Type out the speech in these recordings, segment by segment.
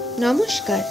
নমস্কার,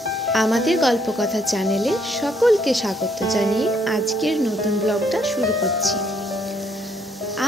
আমাদের গল্পকথা চ্যানেলে সকলকে স্বাগত জানিয়ে আজকের নতুন ব্লগটা শুরু করছি।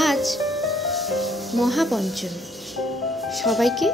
আজ মহাপঞ্চমী, সবাইকে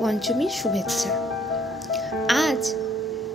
পঞ্চমীর শুভেচ্ছা। আজ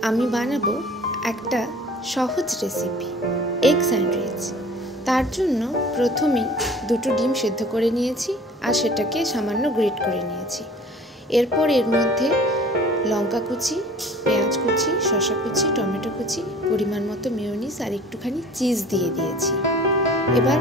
আমি বানাবো একটা সহজ রেসিপি, এগ স্যান্ডউইচ। তার জন্য প্রথমেই দুটো ডিম সেদ্ধ করে নিয়েছি আর সেটাকে সামান্য গ্রেট করে নিয়েছি। এরপর এর মধ্যে লঙ্কা কুচি, পেঁয়াজ কুচি, শসা কুচি, টমেটো কুচি, পরিমাণ মতো মেয়োনিজ আর একটুখানি চিজ দিয়ে দিয়েছি। এবার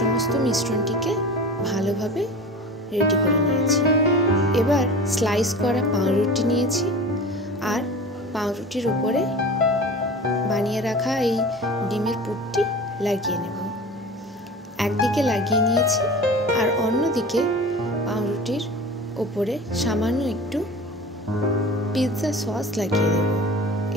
সমস্ত মিশ্রণটিকে ভালোভাবে রেডি করে নিয়েছি। এবার স্লাইস করা পাউরুটি নিয়েছি আর পাউরুটির উপরে বানিয়ে রাখা এই ডিমের পুরটি লাগিয়ে নেব। একদিকে লাগিয়ে নিয়েছি আর অন্যদিকে পাউরুটির ওপরে সামান্য একটু পিৎজা সস লাগিয়ে দেব।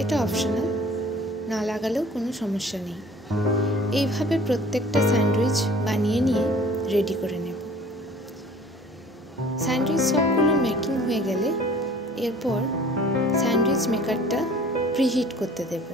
এটা অপশনাল, না লাগালেও কোনো সমস্যা নেই। এইভাবে প্রত্যেকটা স্যান্ডউইচ বানিয়ে নিয়ে রেডি করে নেব। স্যান্ডউইচ সবগুলো মেকিং হয়ে গেলে এরপর স্যান্ডউইচ মেকারটা প্রিহিট করতে দেব।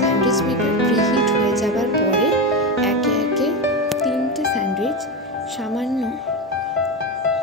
স্যান্ডউইচ মেকার প্রিহিট হয়ে যাবার পরে একে একে 3টে স্যান্ডউইচ সামান্য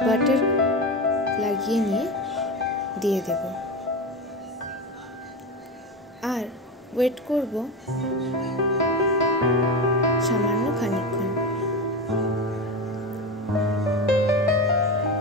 বাটার লাগিয়ে নিয়ে দিয়ে দেব আর ওয়েট করব সামান্য খানিকক্ষণ।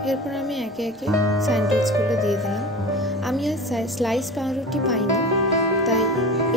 এরপর আমি একে একে স্যান্ডউইচগুলো দিয়ে দিলাম। আমি আর স্লাইস পাউরুটি পাইনি, তাই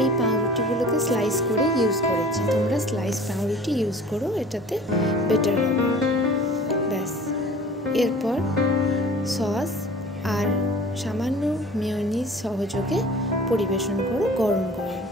এই পাউরুটিগুলোকে স্লাইস করে ইউজ করেছি। তোমরা স্লাইস পাউরুটি ইউজ করো, এটাতে বেটার হবে। ব্যাস, এরপর সস আর সামান্য মেয়োনিজ সহযোগে পরিবেশন করো গরম গরম।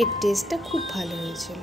এর টেস্টটা খুব ভালো হয়েছিল।